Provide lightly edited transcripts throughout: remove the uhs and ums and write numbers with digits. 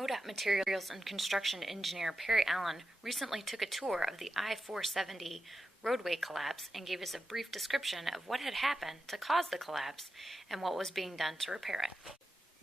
MoDOT Materials and Construction Engineer Perry Allen recently took a tour of the I-470 roadway collapse and gave us a brief description of what had happened to cause the collapse and what was being done to repair it.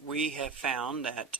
We have found that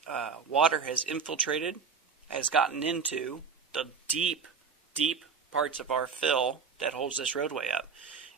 water has infiltrated, has gotten into the deep parts of our fill that holds this roadway up.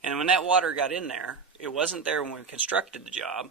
And when that water got in there, it wasn't there when we constructed the job.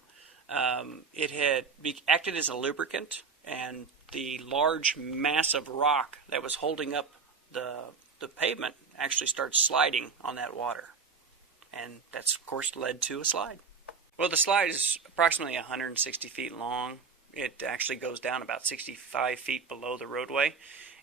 It had acted as a lubricant, and the large mass of rock that was holding up the pavement actually started sliding on that water. And that's, of course, led to a slide. Well, the slide is approximately 160 feet long. It actually goes down about 65 feet below the roadway.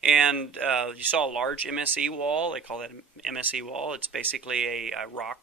And you saw a large MSE wall. They call that an MSE wall. It's basically a rock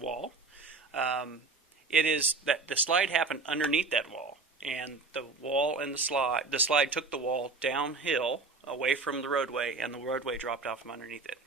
wall. It is that the slide happened underneath that wall, and the wall and the slide took the wall downhill away from the roadway, and the roadway dropped off from underneath it.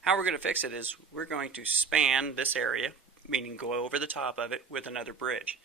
How we're going to fix it is we're going to span this area, meaning go over the top of it with another bridge.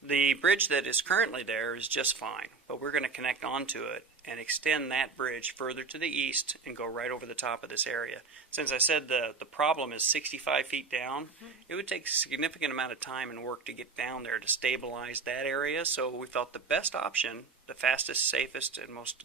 The bridge that is currently there is just fine, but we're going to connect onto it and extend that bridge further to the east and go right over the top of this area. Since I said the problem is 65 feet down, it would take a significant amount of time and work to get down there to stabilize that area, so we felt the best option, the fastest, safest, and most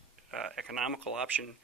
economical option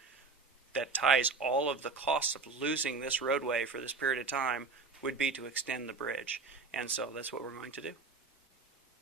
that ties all of the costs of losing this roadway for this period of time would be to extend the bridge. And so that's what we're going to do.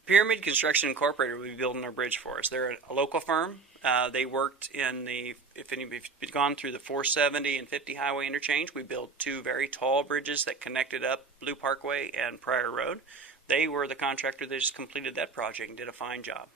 Pyramid Construction Incorporated will be building our bridge for us. They're a local firm. They worked in if you've gone through the 470 and 50 highway interchange, we built two very tall bridges that connected up Blue Parkway and Pryor Road. They were the contractor that just completed that project and did a fine job.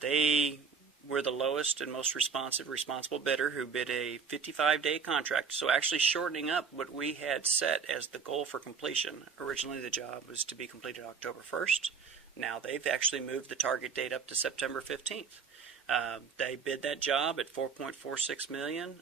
They were the lowest and most responsible bidder who bid a 55-day contract, so actually shortening up what we had set as the goal for completion. Originally the job was to be completed October 1st. Now they've actually moved the target date up to September 15th. They bid that job at $4.46 million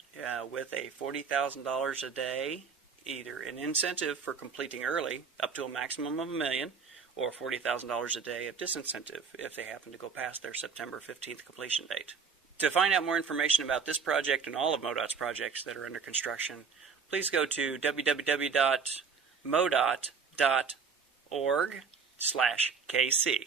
with a $40,000 a day, either an incentive for completing early up to a maximum of $1 million, or $40,000 a day of disincentive if they happen to go past their September 15th completion date. To find out more information about this project and all of MoDOT's projects that are under construction, please go to www.modot.org/KC.